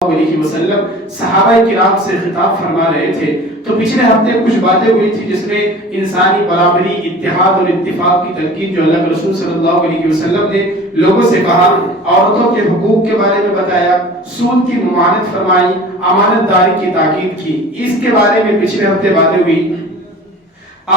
علیہ وسلم صحابہ کرام سے خطاب فرما رہے تھے تو پچھلے ہفتے کچھ باتیں ہوئی تھی جس میں انسانی برابری، اتحاد اور اتفاق کی تلقین جو اللہ کے رسول صلی اللہ علیہ وسلم نے لوگوں سے کہا، عورتوں کے حقوق کے بارے میں بتایا، سود کی ممانعت فرمائی، امانت داری کی تاکید کی، اس کے بارے میں پچھلے ہفتے باتیں ہوئی۔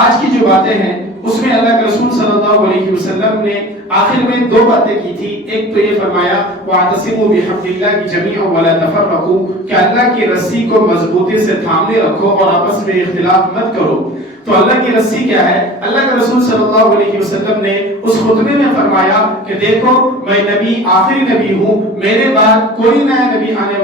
آج کی جو باتیں ہیں اس میں اللہ کے رسول صلی اللہ علیہ وسلم نے آخر میں دو باتیں کی تھی۔ ایک تو یہ فرمایا وَاعْتَصِمُوا بِحَبْلِ اللَّهِ جَمِيعًا وَلَا تَفَرَّقُوا کہ اللہ کی رسی کو مضبوطی سے تھامے رکھو اور آپس میں اختلاف مت کرو۔ تو اللہ کی رسی کیا ہے؟ اللہ کے رسول صلی اللہ علیہ وسلم نے اس خطبے میں فرمایا کہ دیکھو میں نبی آخری نبی ہوں، میرے بعد کوئی نیا نبی آنے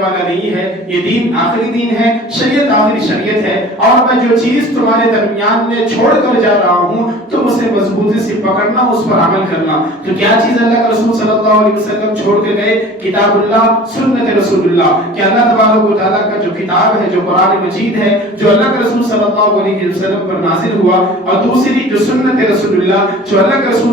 والا نہیں ہے، یہ دین آخری دین ہے، شریعت آخری شریعت ہے، اور میں جو چیز تمہارے درمیان میں چھوڑ کر جا رہا ہوں تم اسے مضبوطی سے پکڑنا، اس پر عمل کرنا۔ تو کیا چیز اللہ کے رسول صلی اللہ علیہ وسلم چھوڑ کے گئے؟ کتاب اللہ، سنت رسول اللہ، کہ اللہ تبارک و تعالیٰ کا جو کتاب ہے، جو قرآن مجید ہے، جو اللہ کے رسول صلی اللہ علیہ وسلم پر نازل ہوا، اور دوسری جو سنت رسول اللہ، جو اللہ کے رسول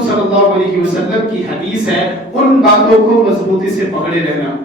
صلی اللہ علیہ وسلم کی حدیث ہے، ان باتوں کو مضبوطی سے پکڑے رہنا۔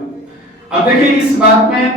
اب دیکھیں اس بات میں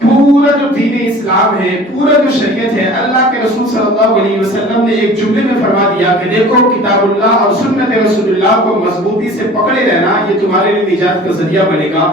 پورا جو دین اسلام ہے، پورا جو شریعت ہے، اللہ کے رسول صلی اللہ علیہ وسلم نے ایک جملے میں فرما دیا کہ دیکھو کتاب اللہ اور سنت رسول اللہ کو مضبوطی سے پکڑے رہنا، یہ تمہارے لیے نجات کا ذریعہ بنے گا۔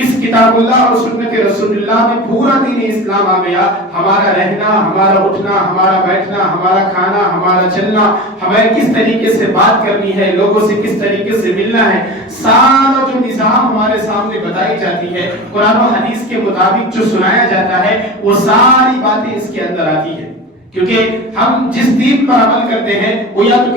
اس کتاب اللہ اور سنت رسول اللہ میں پورا دین اسلام آ گیا۔ ہمارا رہنا، ہمارا اٹھنا، ہمارا بیٹھنا، ہمارا کھانا، ہمارا چلنا، ہمیں کس طریقے سے بات کرنی ہے، لوگوں سے کس طریقے سے ملنا ہے، سارا جو نظام ہمارے سامنے بتائی جاتی ہے، قرآن و حدیث کے مطابق جو سنایا جاتا ہے، وہ ساری باتیں اس کے اندر آتی ہیں۔ کیونکہ ہم جس دین پر عمل کرتے ہیں وہ یا تو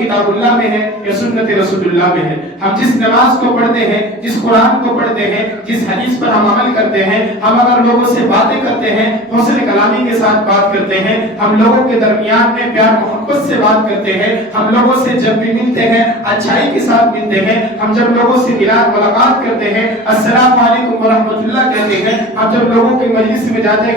کتاب اللہ میں ہے یا سنت رسول اللہ میں ہے۔ ہم جس نماز کو پڑھتے ہیں، جس قرآن کو پڑھتے ہیں، جس حدیث پر ہم عمل کرتے ہیں، ہم اگر لوگوں سے باتیں کرتے ہیں، حسن کلامی کے ساتھ بات کرتے ہیں، ہم لوگوں کے درمیان میں پیار محبت سے بات کرتے ہیں، ہم لوگوں سے جب بھی ملتے ہیں اچھائی کے ساتھ ملتے ہیں، ہم جب لوگوں سے ملاقات کرتے ہیں السلام علیکم ورحمۃ اللہ کہتے ہیں، ہم جب لوگوں کے مجلس میں جاتے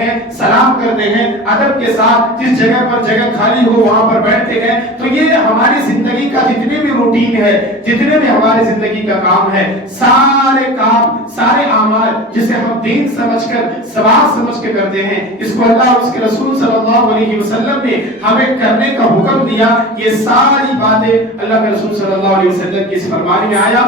ہیں سلام کرتے ہیں، ادب کے ساتھ جس جگہ پر جگہ خالی ہو وہاں پر بیٹھتے ہیں، تو یہ ہماری زندگی کا جتنے بھی روٹین ہے، جتنے بھی ہماری زندگی کا کام ہے، سارے کام، سارے اعمال جسے ہم دین سمجھ کر، ثواب سمجھ کے کرتے ہیں، اس کو اللہ اور اس کے رسول صلی اللہ علیہ وسلم نے ہمیں کرنے کا حکم دیا۔ یہ ساری باتیں اللہ کے رسول صلی اللہ علیہ وسلم کی اس فرمان میں آیا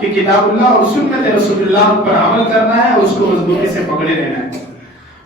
کہ کتاب اللہ اور سنت رسول اللہ پر عمل کرنا ہے اور اس کو مضبوطی سے پکڑے رہنا ہے۔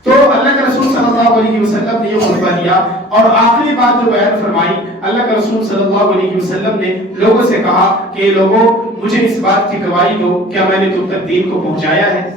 تو اللہ کے رسول صلی اللہ علیہ وسلم نے یہ خطبہ دیا، اور آخری بات جو بیان فرمائی، اللہ کے رسول صلی اللہ علیہ وسلم نے لوگوں سے کہا کہ لوگوں مجھے اس بات کی گواہی دو، کیا میں نے تم تک دین کو پہنچایا ہے؟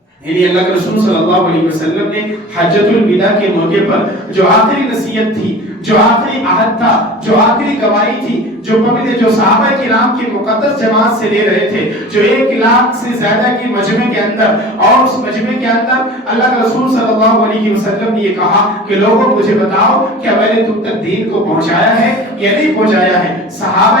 یعنی اللہ کے رسول صلی اللہ علیہ وسلم نے حجۃ الوداع کے موقع پر جو آخری نصیحت تھی، جو آخری عہد تھا، جو آخری گواہی تھی، جو صحابہ کرام کی مقدس جماعت سے لے رہے تھے، جو 1,00,000 سے زیادہ کی مجمع کے اندر، اور اس مجمع کے اندر اللہ کے رسول صلی اللہ علیہ وسلم نے یہ کہا کہ لوگوں مجھے بتاؤ کیا میں نے تم تک دین کو پہنچایا ہے یا نہیں پہنچایا ہے؟ صحابہ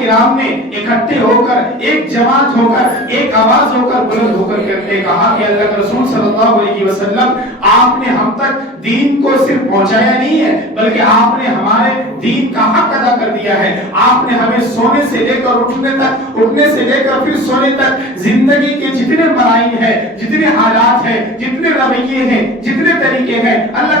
کرام نے اکٹھے ہو کر، ایک جماعت ہو کر، ایک آواز ہو کر، بلند ہو کر کہا کہ اللہ کے رسول صلی اللہ علیہ وسلم آپ نے ہم تک دین کو صرف پہنچایا نہیں ہے بلکہ آپ نے ہمارے دین کا حق ادا کر دیا ہے۔ آپ نے ہمیں سونے سے لے کر اٹھنے تک، اٹھنے سے لے کر پھر سونے تک زندگی کے جتنے مراحل ہیں، جتنے حالات ہیں، جتنے رویے ہیں، جتنے طریقے ہیں، اللہ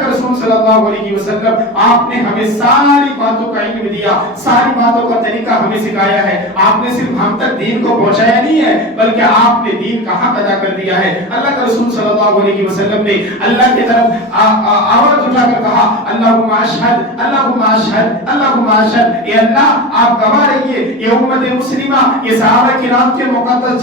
کے رسول صلی اللہ علیہ وسلم آپ نے ہمیں ساری باتوں کا علم دیا، ساری باتوں کا طریقہ ہمیں سکھایا ہے۔ آپ نے صرف ہم تک دین کو پہنچایا نہیں ہے بلکہ آپ نے دین کا حق ادا کر دیا ہے۔ اللہ کے رسول صلی اللہ علیہ وسلم نے اللہ کی طرف آواز اٹھا کر کہا اللہم اشہد، اللہم اشہد، اللہم اشہد، اے اللہ آپ گواہ رہیے، یہ امت مسلمہ، یہ صحابہ کرام کے مقدس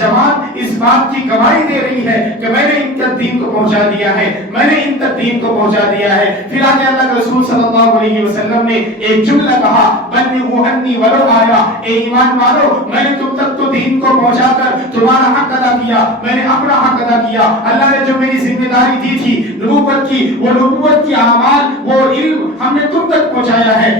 جماعت اس بات کی گواہی دے رہی ہے کہ میں نے ان تک دین کو پہنچا دیا ہے، میں نے ان تک دین کو پہنچا دیا ہے۔ پھر آگے اللہ کے رسول صلی اللہ علیہ وسلم نے ایک جملہ کہا بلغوا عنی ولو آیا، اے ایمان والو میں نے تم تک تو دین کو پہنچا کر تمہارا حق ادا کیا، میں نے اپنا حق ادا کیا۔ اللہ نے جو میری ذمہ داری دی تھی نبوت کی، وہ نبوت کی اعمال، وہ علم ہم نے تم تک پہنچایا ہے۔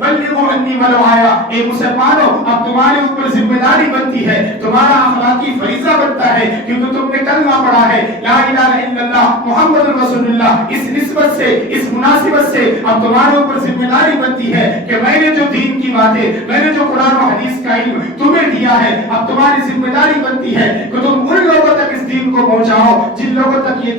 بلغوا عنی ولو آیا، اے مسلمانوں اب تمہارے اوپر ذمہ داری بنتی ہے، تمہارا اخلاقی فریضہ بنتا ہے، کیونکہ تم نے کلمہ پڑھا ہے لا الہ الا اللہ محمد رسول اللہ، اس نسبت سے، اس مناسبت سے اب تمہارے اوپر ذمہ داری بنتی ہے کہ میں نے جو دین کی باتیں، میں نے جو قرآن و حدیث کا علم تمہیں دیا ہے، اب تمہاری ذمہ داری بنتی ہے کہ تم ان لوگوں تک اس دین کو پہنچاؤ جن لوگوں تک یہ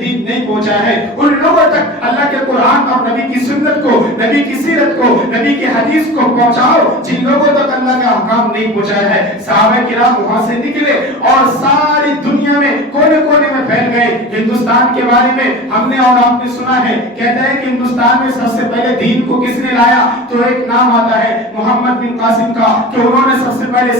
دین نہیں پہنچا ہے، ان لوگوں تک اللہ کے قرآن اور نبی کی سنت کو، نبی کی سیرت کو، نبی کی حدیث کو پہنچاؤ جن لوگوں تک اللہ کا احکام نہیں پہنچایا ہے۔ صحابہ کرام وہاں سے نکلے اور ساری دنیا میں کونے کونے میں پھیل گئے۔ ہندوستان کے بارے میں ہم نے اور آپ نے سنا ہے، کہتے ہیں کہ ہندوستان میں سب سے پہلے دین کو کس نے لایا، تو ایک نام آتا ہے محمد بن قاسم کا، کہ انہوں نے سب سے پہلے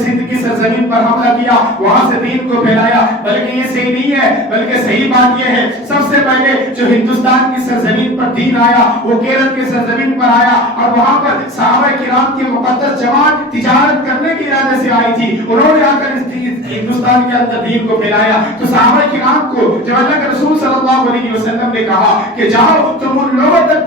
سندھ کی سرزمین پر حملہ کیا، وہاں سے دین کو پھیلایا۔ بلکہ یہ صحیح نہیں ہے، بلکہ صحیح بات یہ ہے سب سے پہلے جو ہندوستان کی سرزمین پر دین آیا وہ کیرل کی سرزمین پر آیا، اور وہاں پر صحابہ کرام کی مقدس جماعت تجارت کرنے کے ارادے سے آئی تھی، انہوں نے آ کر ہندوستان کے اندر دین کو پھیلایا۔ تو صحابہ کرام کو جب اللہ کے رسول صلی اللہ علیہ وسلم نے کہا کہ جاؤ تم ان لوگوں تک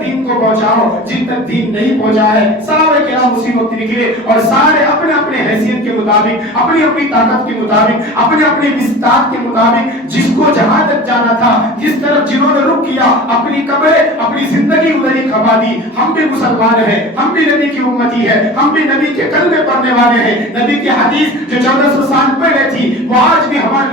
دین کو پہنچاؤ جن تک دین نہیں پہنچا ہے، صحابہ کرام اسی وقت نکلے اور سارے اپنے اپنے حیثیت کے مطابق، اپنی اپنی طاقت کے مطابق، اپنے اپنے استطاعت کے مطابق، جس کو جہاں تک جانا تھا، جس طرف جنہوں نے رخ کیا، اپنی قبریں، اپنی زندگی ادھر ہی کھپا دی۔ ہم بھی مسلمان ہیں، ہم بھی نبی کی امتی ہے، ہم بھی نبی کے کلمے پڑھنے والے ہیں۔ نبی کی حدیث جو 1400 سال پہلے تھی وہ آج بھی ہمارے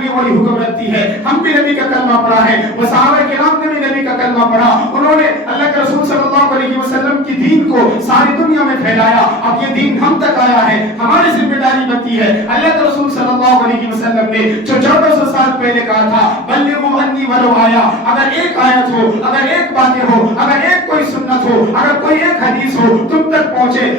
لیے وہی حکم رکھتی ہے۔ ہم بھی نبی کا کلمہ پڑھا ہے، وہ صحابہ کرام نے بھی نبی کا کلمہ پڑھا، انہوں نے اللہ کے رسول صلی اللہ علیہ وسلم کی دین کو ساری دنیا میں پھیلایا۔ اب یہ دین ہم تک آیا ہے، ہماری ذمہ داری بنتی ہے۔ اللہ کے رسول صلی اللہ علیہ وسلم نے جو 1400 سال پہلے کہا تھا بلغوا انی ولو آیا، اگر ایک آیت ہو، اگر ایک باتیں ہو، اگر ایک کوئی سنت ہو، اگر کوئی ایک حدیث ہو تم تک پہنچے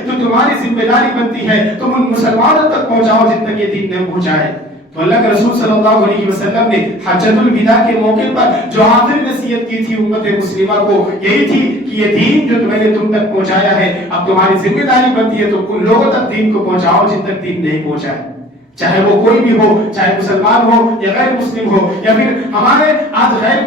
تو تمہاری ذمہ داری بنتی ہے تم ان مسلمانوں تک پہنچاؤ جن تک یہ دین نہیں پہنچا ہے۔ تو اللہ کے رسول صلی اللہ علیہ وسلم نے حجۃ الوداع کے موقع پر جو آخری نصیحت کی تھی امت مسلمہ کو یہی تھی کہ یہ دین جو میں نے تم تک پہنچایا ہے اب تمہاری ذمہ داری بنتی ہے تو ان لوگوں تک دین کو پہنچاؤ جن تک دین نہیں پہنچا ہے، چاہے وہ کوئی بھی ہو، چاہے مسلمان ہو یا غیر مسلم ہو، یا پھر ہمارے آج غیر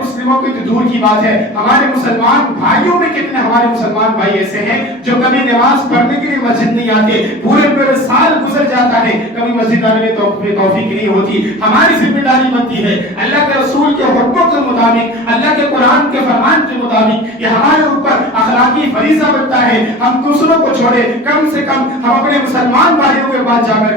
مسلموں کی تو دور کی بات ہے، ہمارے مسلمان بھائیوں میں کتنے ہمارے مسلمان بھائی ایسے ہیں جو کبھی نماز پڑھنے کے لیے مسجد نہیں آتے، پورے پورے سال گزر جاتا ہے کبھی مسجد آنے میں توفیق نہیں ہوتی۔ ہماری ذمہ داری بنتی ہے اللہ کے رسول کے حکموں کے مطابق، اللہ کے قرآن کے فرمان کے مطابق، یہ ہمارے اوپر اخلاقی فریضہ بنتا ہے۔ ہم دوسروں کو چھوڑے، کم سے کم ہم اپنے مسلمان بھائیوں کے پاس جا کر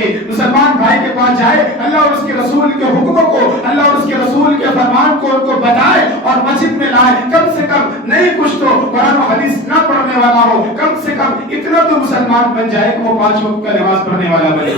کے، مسلمان بھائی کے پاس جائے، اللہ اور اس کے رسول کے حکموں کو، اللہ اور اس کے رسول کے فرمان کو ان کو بتائے اور مسجد میں لائے۔ کم سے کم نہیں کچھ تو قرآن و حدیث نہ پڑھنے والا ہو، کم سے کم اتنا تو مسلمان بن جائے کہ وہ 5 وقت کا نماز پڑھنے والا بنے۔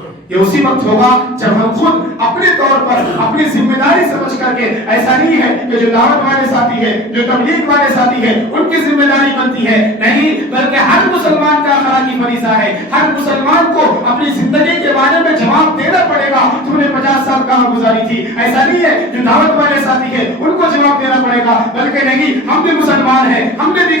یہ اسی وقت ہوگا جب ہم خود اپنے طور پر اپنی ذمہ داری سمجھ کر کے، ایسا نہیں ہے کہ جو دعوت والے ساتھی ہیں، جو تبلیغ والے ساتھی ہیں ان کی ذمہ داری بنتی ہے، نہیں، بلکہ ہر مسلمان کا اخلاقی فریضہ ہے۔ ہر مسلمان کو اپنی زندگی کے بارے میں جواب دینا پڑے گا، تم نے 50 سال کہاں گزاری تھی۔ ایسا نہیں ہے جو دعوت والے ساتھی ہیں ان کو جواب دینا پڑے گا، بلکہ نہیں، ہم بھی مسلمان ہیں، ہم نے بھی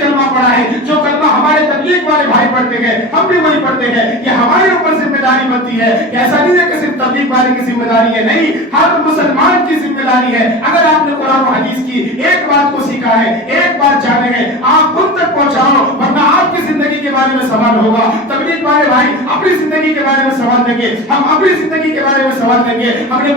کلمہ پڑھا ہے، جو کلمہ ہمارے تبلیغ والے بھائی پڑھتے گئے ہم بھی وہی پڑھتے ہیں۔ یہ ہمارے اوپر ذمہ داری بنتی ہے۔ ایسا نہیں ہے کہ صرف تبلیغ والے کی ذمہ داری ہے، نہیں، ہر مسلمان کی ذمہ داری ہے۔ اگر آپ نے قرآن و حدیث کی ایک بات کو سیکھا ہے، ایک بات جانے گئے، آپ ان تک پہنچاؤ، ورنہ آپ کی زندگی کے بارے میں سوال ہوگا۔ تبلیغ والے بھائی اپنی زندگی کے بارے میں سوال دیں گے، ہم اپنی زندگی کے بارے میں سوال دیں گے، ہم نے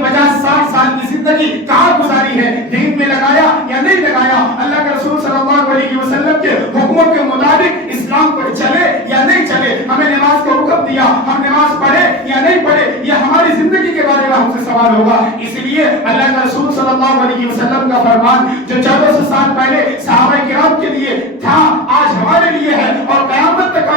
50-60 سال کی زندگی کہاں گزاری ہے، دین میں لگایا یا نہیں لگایا، اللہ کے رسول صلی اللہ علیہ وسلم کے حکموں کے مطابق اسلام پر چلے یا نہیں چلے، ہمیں نماز کا حکم دیا، ہم نماز پڑھے یا نہیں پڑھے، یہ ہماری زندگی کے بارے میں ہم سے سوال ہوگا۔ اس لیے اللہ کے رسول صلی اللہ علیہ وسلم کا فرمان جو 1400 سال پہلے صحابہ کرام کے لیے تھا آج ہمارے لیے ہے اور قیامت تک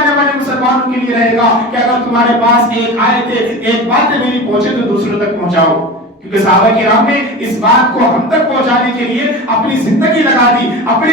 آنے والے مسلمانوں کے لیے رہے گا کہ اگر تمہارے پاس ایک آیت ایک بات میری پہنچے تو دوسروں تک پہنچاؤ، کیونکہ صحابہ کرام نے اس بات کو ہم تک پہنچانے کے لیے اپنی زندگی لگا دی۔ اپنے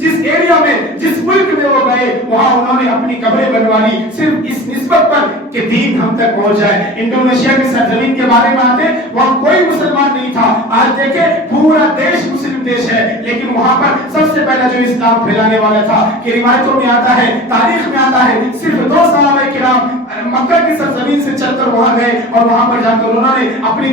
جس ایریا میں، جس ملک میں وہ گئے وہاں انہوں نے اپنی قبریں بنوا لی صرف اس نسبت پر کہ دین ہم تک پہنچ جائے۔ انڈونیشیا کی سرزمین کے بارے میں آتے وہاں کوئی مسلمان نہیں تھا، آج دیکھیں پورا دیش مسلم دیش ہے، لیکن وہاں پر سب سے پہلا جو اسلام پھیلانے والا تھا کہ روایتوں میں آتا ہے، تاریخ میں آتا ہے، صرف 2 صحابہ کرام مکہ کی سرزمین سے چل کر وہاں گئے اور وہاں پر جا کر انہوں نے اپنی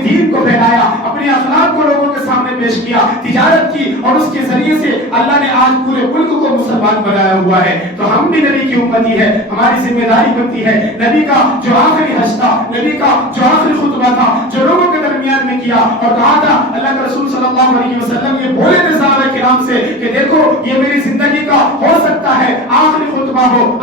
دین کو پھیلایا، اپنے اخلاق کو لوگوں کے سامنے پیش کیا، تجارت کی، اور اس کے ذریعے سے اللہ نے آج پورے ملک کو مسلمان بنایا ہوا ہے۔ تو ہم بھی نبی کی امتی ہے، ہماری ذمہ داری بنتی ہے نبی کا جو آخری حج تھا، نبی کا جو آخری خطبہ تھا، جو لوگوں کے درمیان میں کیا اور کہا تھا، اللہ کے رسول صلی اللہ علیہ وسلم یہ بولے تھے صحابہ کرام سے کہ کہ دیکھو یہ میری زندگی کا ہو سکتا ہے آخری خطبہ ہو،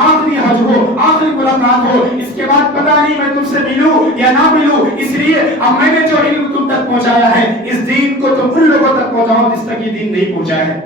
آخری حج ہو، آخری ملاقات ہو، اس کے بعد پتہ نہیں میں تم سے ملوں یا نہ ملوں، اس لیے اب میں نے جو علم تم تک پہنچایا ہے اس دین کو تم ان لوگوں تک پہنچاؤ جس تک یہ دین نہیں پہنچا ہے۔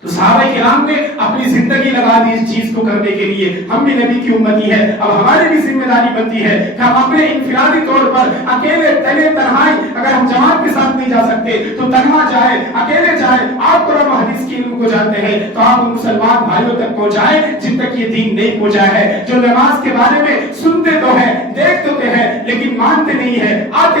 تو صحابہ کرام نے اپنی زندگی لگا دی اس چیز کو کرنے کے لیے۔ ہم بھی نبی کی امتی ہے، اب ہماری بھی ذمہ داری بنتی ہے کہ ہم اپنے انفرادی طور پر اکیلے تنہائی اگر ہم جماعت کے ساتھ نہیں جا سکتے تو تنہا جائے، اکیلے جائے، آپ قرآن و حدیث کی علم کو جانتے ہیں تو آپ مسلمان بھائیوں تک پہنچائیں جن تک یہ دین نہیں پہنچا ہے، جو نماز کے بارے میں سنتے تو ہیں، دیکھتے ہیں لیکن مانتے نہیں ہیں، آتے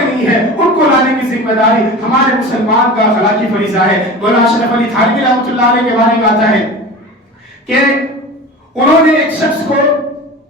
نہیں ہیں، ان کو لانے کی ذمہ داری ہمارے مسلمان کا اخلاقی فریضہ ہے۔ مولانا اشرف علی تھانوی رحمۃ اللہ علیہ کے بارے میں آتا ہے کہ انہوں نے ایک شخص کو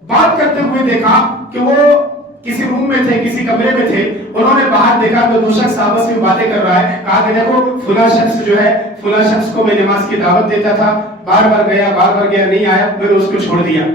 بات کرتے ہوئے دیکھا کہ وہ کسی روم میں تھے، کسی کمرے میں تھے، انہوں نے باہر دیکھا تو دو شخص آپس میں باتیں کر رہا ہے، کہا کہ دیکھو فلاں شخص جو ہے فلاں شخص کو میں نماز کی دعوت دیتا تھا، بار بار گیا نہیں آیا، میں نے اس کو چھوڑ دیا۔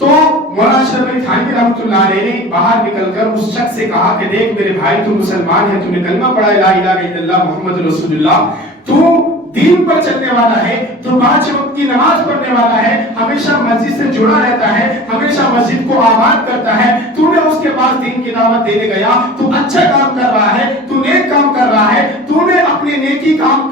تو مولانا اشرف علی تھانوی رحمۃ اللہ علیہ نے باہر نکل کر اس شخص سے کہا کہ دیکھ میرے بھائی تم مسلمان ہے، تم نے کلمہ پڑھا لا الہ الا اللہ محمد رسول اللہ، تو دین پر چلنے والا ہے، تو 5 وقت کی نماز پڑھنے والا ہے، ہمیشہ مسجد سے جڑا رہتا ہے، ہمیشہ مسجد کو آباد کرتا ہے، تو نے اس کے پاس دین کی دعوت دینے گیا، تو اچھا کام کر رہا ہے، تو نیک کام کر رہا ہے، تو نے اپنے نیکی کام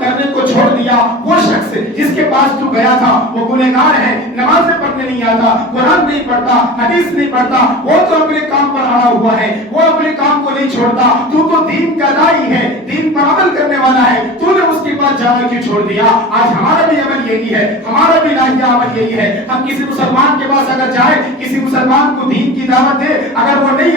کرنے کو چھوڑ دیا۔ وہ شخص جس کے پاس تو گیا تھا وہ گنہگار ہے، نمازیں پڑھنے نہیں آتا، قرآن نہیں پڑھتا، حدیث نہیں پڑھتا، وہ تو اپنے کام پر اڑا ہوا ہے، وہ اپنے کام کو نہیں چھوڑتا، تو دین کا داعی ہے، دین پر عمل کرنے والا ہے، تو نے اس کے پاس جانا کیوں چھوڑ دیا؟ آج ہمارا بھی عمل یہی ہے، ہمارا بھی لائحہ عمل یہی ہے، ہم کسی مسلمان کے پاس اگر جائیں، کسی مسلمان کو دین کی دعوت دے، اگر وہ نہیں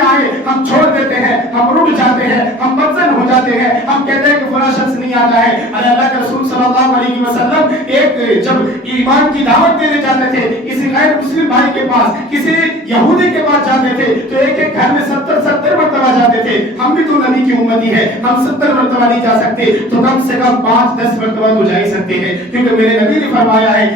آئے ہم چھوڑ دیتے ہیں، ہم رک جاتے ہیں، ہم بدزن ہو جاتے ہیں، ہم کہتے ہیں کہ فلاں شخص نہیں آتا ہے۔ اللہ کے رسول صلی اللہ علیہ وسلم ایک جب ایمان کی دعوت دینے جاتے تھے کسی غیر مسلم بھائی کے پاس، کسی یہودی کے پاس جاتے تھے تو ایک ایک گھر میں 70 مرتبہ جاتے تھے۔ ہم بھی تو نبی کی امتی ہے، ہم 70 مرتبہ نہیں جا سکتے تو کم سے کم 5-10 مرتبہ تو جا ہی سکتے ہیں، کیونکہ میرے نبی نے فرمایا ہے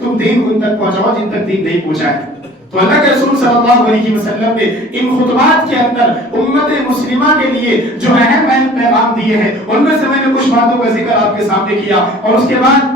تم دین ان تک پہنچاؤ جن تک دین نہیں پہنچا ہے۔ تو اللہ کے رسول صلی اللہ علیہ وسلم نے ان خطبات کے اندر امت مسلمہ کے لیے جو اہم پیغام دیے ہیں ان میں سے میں نے کچھ باتوں کا ذکر آپ کے سامنے کیا، اور اس کے بعد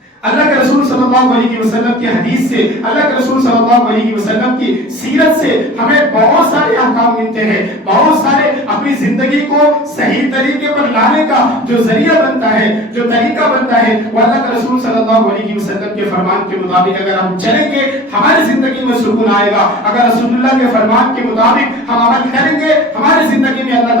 اللہ کے رسول صلی اللہ علیہ وسلم کی حدیث سے، اللہ کے رسول صلی اللہ علیہ وسلم کی سیرت سے ہمیں بہت سارے احکام ملتے ہیں، بہت سارے اپنی زندگی کو صحیح طریقے پر لانے کا جو ذریعہ بنتا ہے، جو طریقہ بنتا ہے، وہ اللہ کے رسول صلی اللہ علیہ وسلم کے فرمان کے مطابق اگر ہم چلیں گے ہماری زندگی میں سکون آئے گا۔ اگر رسول اللہ کے فرمان کے مطابق ہم عمل کریں گے ہماری زندگی میں اللہ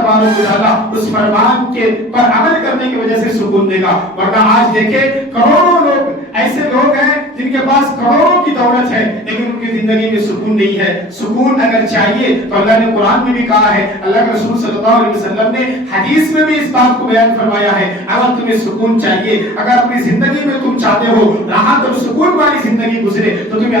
تبارک و تعالیٰ اس فرمان کے پر عمل کرنے کی وجہ سے سکون دے گا۔ ورنہ آج دیکھیں کروڑوں لوگ ایسے لوگ ہیں جن کے پاس کروڑوں کی دولت ہے لیکن ان کی زندگی میں سکون نہیں ہے۔ سکون اگر چاہیے تو اللہ نے قرآن میں بھی کہا ہے، اللہ کے رسول صلی اللہ علیہ وسلم نے حدیث میں بھی اس بات کو بیان فرمایا ہے، اگر تمہیں سکون چاہیے، اگر اپنی زندگی میں تم چاہتے ہو راحت اور سکون والی زندگی گزرے تو تمہیں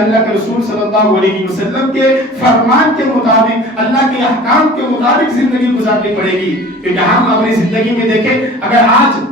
اللہ کے رسول صلی اللہ علیہ وسلم کے فرمان کے مطابق، اللہ کے احکام کے مطابق زندگی گزارنی پڑے گی۔ کیونکہ ہم اپنی زندگی میں دیکھیں، اگر آج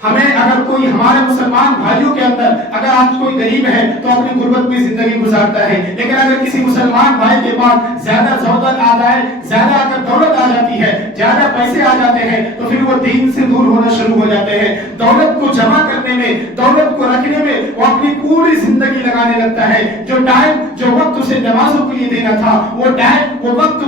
ہمیں اگر کوئی ہمارے مسلمان بھائیوں کے اندر اگر آج کوئی غریب ہے تو اپنی غربت میں زندگی گزارتا ہے، لیکن اگر کسی مسلمان بھائی کے پاس زیادہ دولت آ جائے، زیادہ اگر دولت آ جاتی ہے، زیادہ پیسے آ جاتے ہیں تو پھر وہ دین سے دور ہونا شروع ہو جاتے ہیں۔ دولت کو جمع کرنے میں، دولت کو رکھنے میں وہ اپنی پوری زندگی لگانے لگتا ہے۔ جو ٹائم، جو وقت اسے نمازوں کے لیے دینا تھا، وہ ٹائم، وہ وقت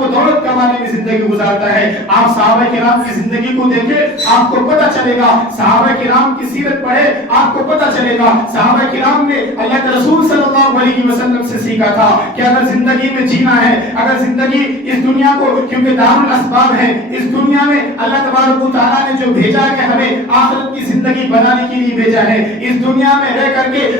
وہ دولت کمانے میں زندگی گزارتا ہے۔ آپ صحابہ کرام کی زندگی کو دیکھیں، آپ کو پتہ چلے گا، صحابہ کرام کی سیرت پڑھے آپ کو پتہ چلے گا، صحابہ کرام نے اللہ کے رسول صلی اللہ علیہ وسلم سے سیکھا تھا کہ اگر زندگی میں جینا ہے، اگر زندگی اس دنیا کو، کیونکہ دار الاسباب ہے، اس دنیا میں اللہ تبارک و تعالیٰ نے جو بھیجا ہے کہ ہمیں آخرت کی زندگی بنانے کے لیے بھیجا ہے، اس دنیا میں رہ کر کے،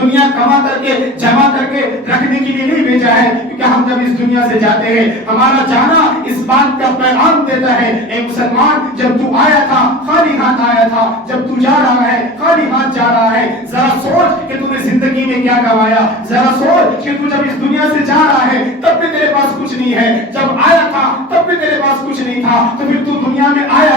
دنیا کما کر کے، جمع کر کے رکھنے کے لیے نہیں بھیجا ہے، کیونکہ ہم جب اس دنیا سے جاتے ہیں ہمارا جانا اس بات کا پیغام دیتا ہے، اے مسلمان جب تو آیا تھا خالی ہاتھ آیا تھا، جب تو جا رہا ہے خالی ہاتھ جا رہا ہے۔ ذرا سوچ کہ تو نے زندگی میں کیا کمایا، ذرا سوچ کہ تو جب اس دنیا سے جا رہا ہے تب بھی تیرے پاس کچھ نہیں ہے، جب آیا تھا تب بھی تیرے پاس کچھ نہیں تھا، تو پھر تو دنیا میں آیا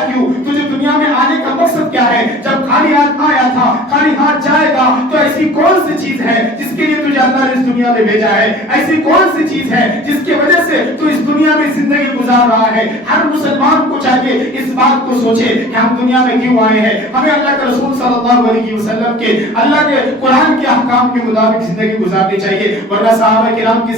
کیوں؟ تجھے دنیا میں آنے کا مقصد کیا ہے؟ جب خالی ہاتھ آیا تھا خالی ہاتھ جائے گا تو ایسی کون سی چیز ہے جس کے لیے تجھے اللہ نے اس دنیا دنیا میں بھیجا ہے؟ ایسی کون سی چیز ہے جس کی وجہ سے تو اس دنیا میں زندگی گزار رہا ہے؟ ہر مسلمان کو چاہیے اس بات کو سوچے کہ ہم دنیا میں کیوں آئے ہیں. ہمیں اللہ کے رسول صلی اللہ علیہ وسلم کے اللہ کے قرآن کے احکام کے مطابق زندگی گزارنی چاہیے. ورنہ صحابہ کرام کی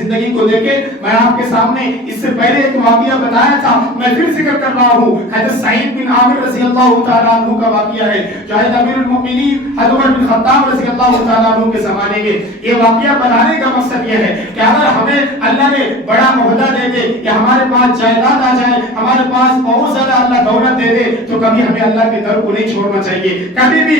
زندگی کو دیکھیں. میں آپ کے سامنے اس سے پہلے ایک واقعہ بتایا تھا, میں پھر ذکر کر رہا ہوں. حضرت سعید بن عامر رضی اللہ تعالیٰ عنہ کا واقعہ ہے جو حضرت امیر المؤمنین حضرت عمر بن خطاب رضی اللہ تعالیٰ عنہ کے زمانے میں. یہ واقعہ بنانے کا مقصد یہ ہے کہ اگر ہمیں اللہ نے بڑا عہدہ دے دے یا ہمارے پاس جائیداد آ جائے, ہمارے پاس بہت زیادہ اللہ دولت دے دے, تو کبھی ہمیں اللہ کے در کو نہیں چھوڑنا چاہیے. کبھی بھی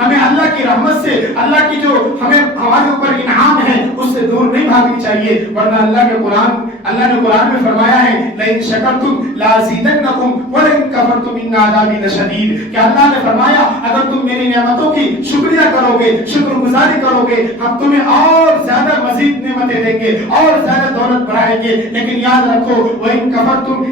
ہمیں اللہ کی رحمت سے, اللہ کی جو ہمیں ہمارے اوپر انعام ہے اس سے دور نہیں بھاگنی چاہیے. ورنہ اللہ نے قرآن میں فرمایا ہے لئن شکرتم لازیدنکم ولئن کفرتم ان عذابی لشدید, کہ اللہ نے فرمایا اگر تم میری نعمتوں کی شکریہ کرو گے, شکر گزاری کرو گے, ہم تمہیں اور زیادہ مزید نعمتیں دیں گے, اور زیادہ دولت بڑھائیں گے. لیکن یاد رکھو وَإِن كَفَرْتُمْ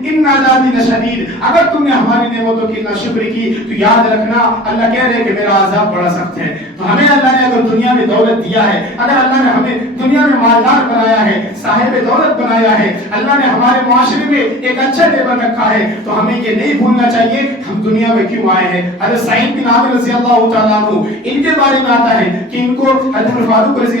إِنَّ عَذَابِي لَشَدِيدٌ, اگر تم نے ہماری نعمتوں کی ناشکری کی تو یاد رکھنا اللہ کہہ رہے ہیں کہ میرا عذاب بڑا سخت ہے. تو ہمیں اللہ نے اگر دنیا میں دولت دیا ہے, اگر اللہ نے ہمیں دنیا میں مالدار بنایا ہے, صاحب دولت بنایا ہے, اللہ نے ہمارے معاشرے میں ایک اچھا لیبل رکھا ہے, تو ہمیں یہ نہیں بھولنا چاہیے ہم دنیا میں کیوں آئے ہیں. حضرت سعید بن عامر رضی اللہ تعالیٰ عنہ, ان کے بارے میں آتا ہے کہ ان کو حضرت فاروق رضی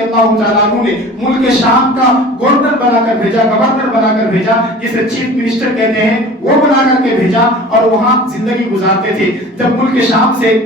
اللہ تعالیٰ عنہ نے ملک شام کا گورنر بنا کر بھیجا, گورنر بنا کر بھیجا, جسے چیف منسٹر کہتے ہیں, وہ بنا کر کے بھیجا اور وہاں زندگی گزارتے تھے. جب ملک شام سے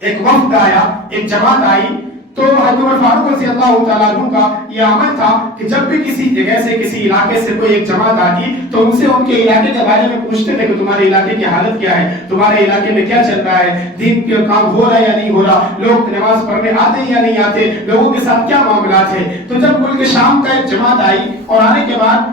ایک وفد آیا, ایک جماعت آئی, تو حضرت فاروق رضی اللہ تعالیٰ عنہ کا یہ عمل تھا کہ جب بھی کسی جگہ سے, کسی علاقے سے کوئی ایک جماعت آتی تو ان سے ان کے علاقے کے بارے میں پوچھتے تھے کہ تمہارے علاقے کی حالت کیا ہے, تمہارے علاقے میں کیا چل رہا ہے, دین کے کام ہو رہا ہے یا نہیں ہو رہا, لوگ نماز پڑھنے آتے ہیں یا نہیں آتے, لوگوں کے ساتھ کیا معاملات ہیں. تو جب ملک شام کا ایک جماعت آئی اور آنے کے بعد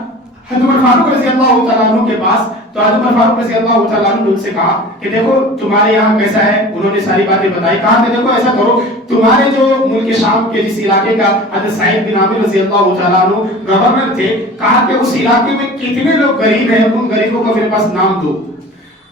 حضرت فاروق رضی اللہ تعالیٰ عنہ کے پاس, تو حضرت فاروق رضی اللہ تعالیٰ عنہ نے ان سے کہا کہ دیکھو تمہارے یہاں کیسا ہے. انہوں نے ساری باتیں بتائی. کہا کہ دیکھو ایسا کرو, تمہارے جو ملک شام کے جس علاقے کا حضرت سعید بن عامر رضی اللہ تعالیٰ عنہ گورنر تھے, کہا کہ اس علاقے میں کتنے لوگ غریب ہیں, ان غریبوں کا میرے پاس نام دو.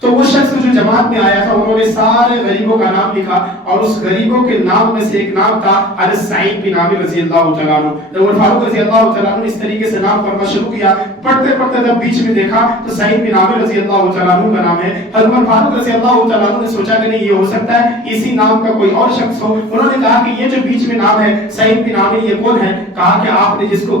تو وہ شخص جو جماعت میں آیا تھا انہوں نے سارے غریبوں کا نام لکھا اور اس غریبوں کے نام میں سے ایک نام تھا حضرت سعید بن عامر رضی اللہ تعالیٰ عنہ. عمر فاروق رضی اللہ تعالیٰ عنہ نے اس طریقے سے نام پڑھنا شروع کیا. پڑھتے پڑھتے جب بیچ میں دیکھا تو سعید بن عامر رضی اللہ تعالیٰ عنہ کا نام ہے. عمر فاروق رضی اللہ تعالیٰ عنہ نے سوچا کہ نہیں یہ ہو سکتا ہے اسی نام کا کوئی اور شخص ہو. انہوں نے کہا کہ یہ جو بیچ میں نام ہے سعید بن عامر, یہ کون ہے؟ کہا کہ آپ نے جس کو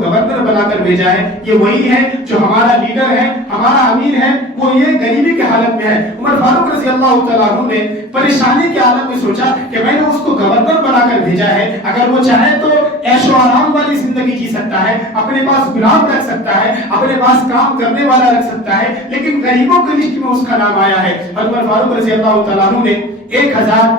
گورنر بنا کر بھیجا ہے یہ وہی ہے جو ہمارا لیڈر ہے, ہمارا امیر ہے, وہ یہ غریبی کی حالت میں ہے. عمر فاروق رضی اللہ تعالیٰ عنہ نے پریشانی کے عالم میں سوچا کہ میں نے اس کو گورنر بنا کر بھیجا ہے, اگر وہ چاہے تو عیش و آرام والی زندگی جی سکتا ہے, اپنے پاس غلام رکھ سکتا ہے, اپنے پاس کام کرنے والا رکھ سکتا ہے, لیکن غریبوں کی لسٹ میں اس کا نام آیا ہے. عمر فاروق رضی اللہ تعالیٰ عنہ نے 1000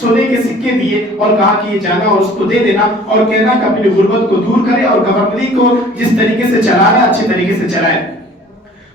سونے کے سکے دیے اور کہا کہ یہ جانا اور اس کو دے دینا اور کہنا کہ اپنی غربت کو دور کرے اور گورنری کو جس طریقے سے چلا رہا ہے اچھے طریقے سے چلائے.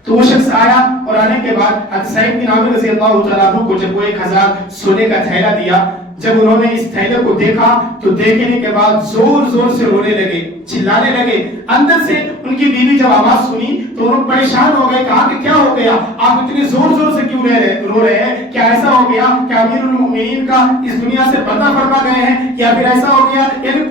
تو وہ شخص آیا اور آنے کے بعد حضرت سعید بن عامر رضی اللہ تعالیٰ عنہ کو جب وہ 1000 سونے کا تھیلا دیا, جب انہوں نے اس تھیلے کو دیکھا تو دیکھنے کے بعد زور زور سے رونے لگے, چلانے لگے. اندر سے ان کی بیوی جب آواز سنی تو انہوں پریشان ہو گئے. کہا کہ کیا ہو گیا, آپ اتنے زور زور سے کیوں رو رہے ہیں, کیا ایسا ہو گیا کہ امیر المؤمنین کا اس دنیا سے پردہ فرما گئے ہیں یا پھر ایسا ہو گیا, یعنی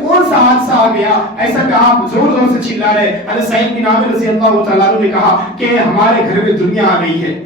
کون سا حادثہ آ گیا ایسا کہ آپ زور زور سے چلا رہے. حضرت سعید بن عامر رضی اللہ تعالیٰ عنہ نے کہا کہ ہمارے گھر میں دنیا آ گئی ہے,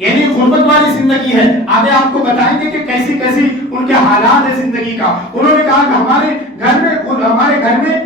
یعنی غربت والی زندگی ہے. آگے آپ کو بتائیں گے کہ کیسی کیسی ان کے حالات ہے زندگی کا. انہوں نے کہا کہ ہمارے گھر میں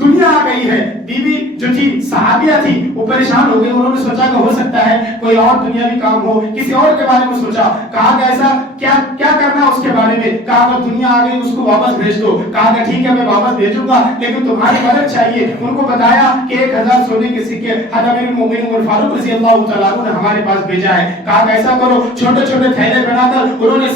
دنیا آ گئی ہے. بیوی جو تھی صحابیہ تھی وہ پریشان ہو گئی. انہوں نے سوچا کہ ہو سکتا ہے کوئی اور دنیاوی کام ہو, کسی اور کے بارے میں سوچا. کہا کہ ایسا کیا کرنا اس کے بارے میں. کہا کہ دنیا آ گئی اس کو واپس بھیج دو. کہا کہ ٹھیک ہے میں واپس بھیجوں گا لیکن تمہاری مدد چاہیے. ان کو بتایا کہ 1000 سونے کے سکے حضرت امیر المؤمنین عمر فاروق رضی اللہ تعالیٰ عنہ نے ہمارے پاس بھیجا ہے. کہا کہ ایسا کرو, چھوٹے چھوٹے تھیلے بنا کر انہوں نے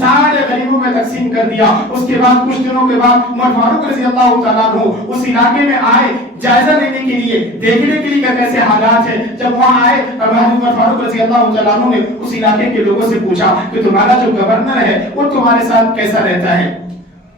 سارے غریبوں میں تقسیم کر دیا. اس کے بعد کچھ دنوں کے بعد عمر فاروق رضی اللہ تعالیٰ عنہ اس علاقے میں آئے جائزہ لینے کے لیے, دیکھنے کے لیے کیسے حالات ہیں. جب وہاں آئے عمر فاروق رضی اللہ تعالیٰ عنہ نے اس علاقے کے لوگوں سے پوچھا کہ تمہارا جو گورنر ہے وہ تمہارے ساتھ کیسا رہتا ہے.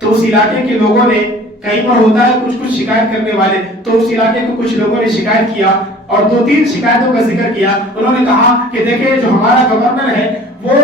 تو اس علاقے کے لوگوں نے, کہیں پر ہوتا ہے کچھ شکایت کرنے والے, تو اس علاقے کو کچھ لوگوں نے شکایت کیا اور 2-3 شکایتوں کا ذکر کیا. انہوں نے کہا کہ دیکھیں جو ہمارا گورنر ہے وہ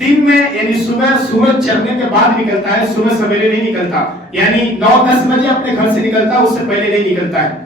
دن میں یعنی صبح سورج چڑھنے کے بعد نکلتا ہے، صبح سویرے نہیں نکلتا، یعنی 9-10 بجے اپنے گھر سے نکلتا ہے، اس سے پہلے نہیں نکلتا ہے۔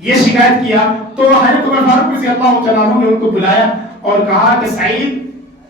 یہ شکایت کیا تو حضرت عمر فاروق رضی اللہ تعالیٰ عنہ نے ان کو بلایا اور کہا کہ سعید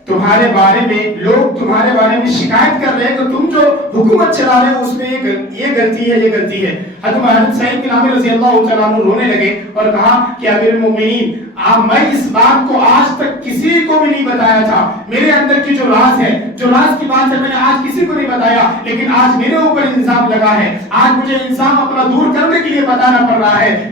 تمہارے بارے میں لوگ تمہارے بارے میں شکایت کر رہے ہیں کہ تم جو حکومت چلا رہے ہو اس میں یہ غلطی ہے، یہ غلطی ہے۔ حضرت سعید بن عامر رضی اللہ تعالیٰ عنہ رونے لگے اور کہا کہ امیر المومنین میں اس بات کو آج تک کسی کو بھی نہیں بتایا تھا، میرے اندر کی جو راز ہے، جو راز کی بات ہے میں نے آج کسی کو نہیں بتایا، لیکن آج میرے اوپر الزام لگا ہے، آج مجھے الزام اپنا دور کرنے کے لیے بتانا پڑ رہا ہے۔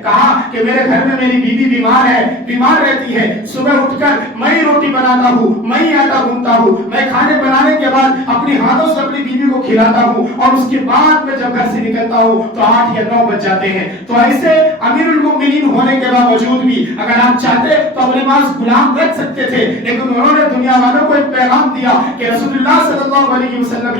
کہا کہ میرے گھر میں میری بیوی بیمار ہے، بیمار رہتی ہے، صبح اٹھ کر میں ہی روٹی بناتا ہوں، میں ہی آٹا گوندھتا ہوں، میں کھانے بنانے کے بعد اپنی ہاتھوں سے اپنی بیوی کو کھلاتا ہوں، اور اس کے بعد میں جب گھر سے نکلتا ہوں تو 8 یا 9 بج جاتے ہیں۔ تو ایسے امیر المؤمنین ہونے کے باوجود بھی اگر آپ چاہتے تو اپنے پاس غلام رکھ سکتے تھے، لیکن انہوں نے دنیا والوں کو ایک پیغام دیا کہ رسول اللہ صلی اللہ علیہ وسلم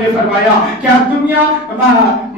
نے فرمایا کہ دنیا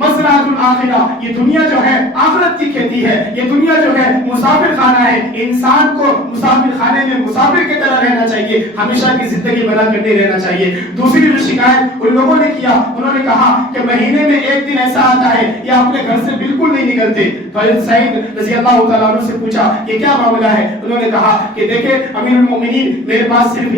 مزرعۃ الآخرہ، یہ دنیا جو ہے آخرت کی کھیتی ہے، یہ دنیا جو ہے مسافر خانہ ہے، انسان کو مسافر خانے میں مسافر کی طرح رہنا چاہیے، ہمیشہ کی زندگی بنا کر نہیں رہنا چاہیے۔ دوسری جو شکایت ان لوگوں نے کیا، انہوں نے کہا کہ مہینے میں ایک دن ایسا آتا ہے یا اپنے گھر سے بالکل نہیں نکلتے۔ تو حضرت سعید رضی اللہ تعالیٰ عنہ سے پوچھا یہ کیا معاملہ ہے؟ انہوں نے کہا کہ دیکھیں امیر المومنین میرے پاس صرف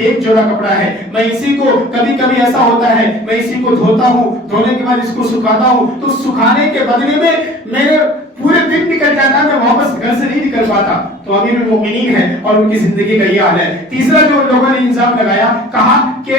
ایک جوڑا کپڑا ہے، میں اسی کو کبھی کبھی ایسا ہوتا ہے میں اسی کو دھوتا ہوں، دھونے کے بعد اس کو سکھاتا ہوں، تو سکھانے کے بدلے میں میرے پورے دن نکل جاتا ہے، میں واپس گھر سے نہیں نکل پاتا۔ تو امیر المومنین ہے اور ان کی زندگی کا یہ حال ہے۔ تیسرا جو لوگوں نے الزام لگایا، کہا کہ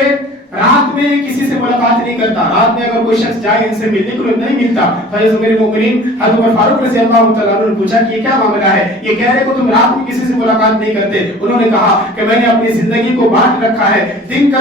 رات میں کسی سے ملاقات نہیں کرتا، رات میں اگر کوئی شخص جائے ان سے ملنے کو نہیں ملتا۔ حضرت امیر المومنین حضرت عمر فاروق رضی اللہ تعالیٰ عنہ نے پوچھا کہ یہ کیا معاملہ ہے، یہ کہہ رہے کہ تم رات میں کسی سے ملاقات نہیں کرتے۔ انہوں نے کہا کہ میں نے اپنی زندگی کو بانٹ رکھا ہے، دن کا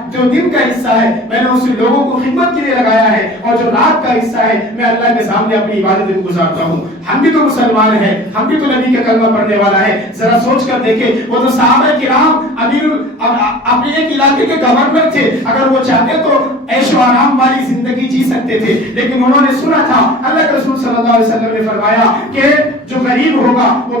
جو دن کا حصہ ہے میں نے اسے لوگوں کو خدمت کے لیے لگایا ہے، اور جو رات کا حصہ ہے میں اللہ کے سامنے اپنی عبادت میں گزارتا ہوں۔ ہم بھی تو مسلمان ہیں، ہم بھی تو نبی کا کلمہ پڑھنے والا ہے۔ ذرا سوچ کر دیکھیں، وہ تو صحابہ کرام اپنے ایک علاقے کے گورنر تھے، اگر وہ چاہتے تو عیش و آرام والی زندگی جی سکتے تھے، لیکن انہوں نے سنا تھا اللہ کے رسول صلی اللہ علیہ وسلم نے فرمایا کہ جو غریب ہوگا وہ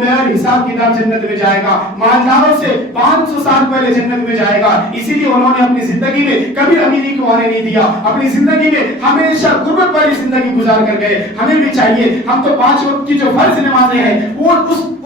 بغیر حساب کتاب جنت میں جائے گا، مالداروں سے 500 سال پہلے جنت میں جائے گا۔ اسی لیے انہوں نے اپنی زندگی میں کبھی امیری کو آنے نہیں دیا، اپنی زندگی میں ہمیشہ غربت والی زندگی گزار کر گئے۔ ہمیں بھی چاہیے، ہم تو 5 وقت کی جو فرض نمازیں ہیں وہ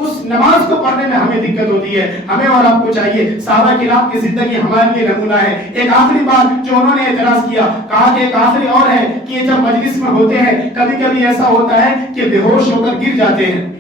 اس نماز کو پڑھنے میں ہمیں دقت ہوتی ہے، ہمیں اور آپ کو چاہیے صحابہ کرام کی زندگی ہمارے لیے نمونہ ہے۔ ایک آخری بات جو انہوں نے اعتراض کیا، کہا کہ ایک آخری اور ہے کہ جب مجلس میں ہوتے ہیں کبھی کبھی ایسا ہوتا ہے کہ بے ہوش ہو کر گر جاتے ہیں۔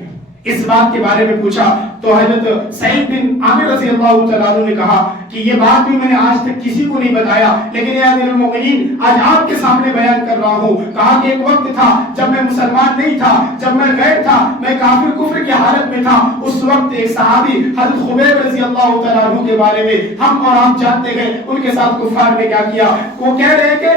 اس بات کے بارے میں پوچھا تو حضرت سعید بن عامر رضی اللہ تعالیٰ عنہ نے کہا کہ یہ بات بھی میں نے آج تک کسی کو نہیں بتایا، لیکن اے امیر المومنین آج آپ کے سامنے بیان کر رہا ہوں۔ کہا کہ ایک وقت تھا جب میں مسلمان نہیں تھا، جب میں غیر تھا، میں کافر کفر کی حالت میں تھا، اس وقت ایک صحابی حضرت خبیب رضی اللہ تعالیٰ عنہ کے بارے میں ہم اور آپ جانتے ہیں ان کے ساتھ کفار نے کیا کیا۔ وہ کہہ رہے کہ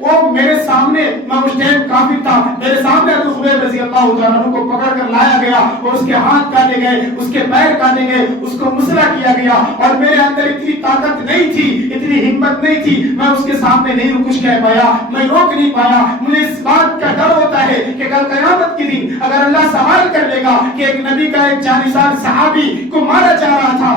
وہ میرے سامنے، میں اس ٹائم کافر تھا، میرے سامنے حضرت خبیب رضی اللہ تعالیٰ عنہ کو پکڑ کر لایا گیا اور اس کے ہاتھ کاٹے گئے، اس کے پیر کاٹے گئے، اس کو مسلا کیا گیا، اور میرے اندر اتنی طاقت نہیں تھی، اتنی ہمت نہیں تھی، میں اس کے سامنے نہیں کچھ کہہ پایا، میں روک نہیں پایا۔ مجھے اس بات کا ڈر ہوتا ہے کہ کل قیامت کے دن اگر اللہ سوال کر لے گا کہ ایک نبی کا ایک جانثار صحابی کو مارا جا رہا تھا،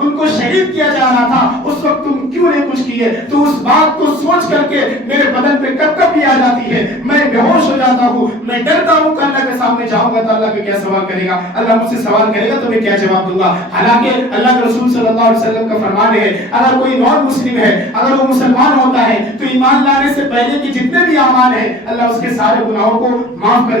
ان کو شہید کیا جا رہا تھا، اس وقت تم کیوں نہیں کچھ کیے؟ تو اس بات کو سوچ کر کے میرے بدن پہ کب کب آ جاتی ہے، میں بے ہوش ہو جاتا ہوں، میں ڈرتا ہوں کہ اللہ کے سامنے جاؤں گا تو اللہ کا کیا سوال کرے گا، اللہ مجھ سے سوال کرے گا تو میں کیا جواب دوں گا۔ حالانکہ اللہ کے رسول صلی اللہ علیہ وسلم کا فرمان ہے اگر کوئی نان مسلم ہے، اگر وہ مسلمان ہوتا ہے تو ایمان لانے سے پہلے کے جتنے بھی اعمال ہیں اللہ اس کے سارے گناہوں کو معاف کر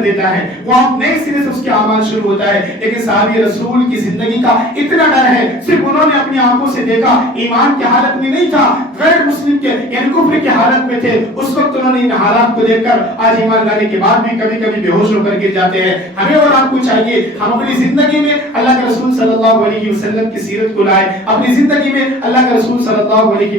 دیتا ہے، وہ آپ نئے سرے سے اس کے اعمال شروع ہوتا ہے۔ لیکن صحابی رسول کی زندگی کا اتنا ڈر ہے، صرف انہوں نے اپنی آنکھوں سے دیکھا، ایمان کی حالت میں نہیں تھا، غیر مسلم کے یعنی کفر کی حالت میں تھے، اس وقت انہوں نے ان حالات کو دیکھ کر آج ایمان لانے کے بعد بھی کبھی کبھی بے ہوش ہو کر گر جاتے ہیں۔ ہمیں اور آپ کو چاہیے ہم اپنی زندگی میں اللہ کے رسول صلی اللہ علیہ وسلم کی سیرت کو لائیں، اپنی زندگی میں اللہ کے رسول صلی اللہ علیہ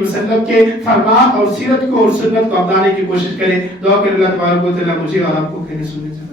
وسلم کے فرمان اور سیرت کو اور سنت کو اپنانے کی کوشش کریں۔ دعا کریں اللہ تبارک و تعالی مجھے اور آپ کو خیر سنت سے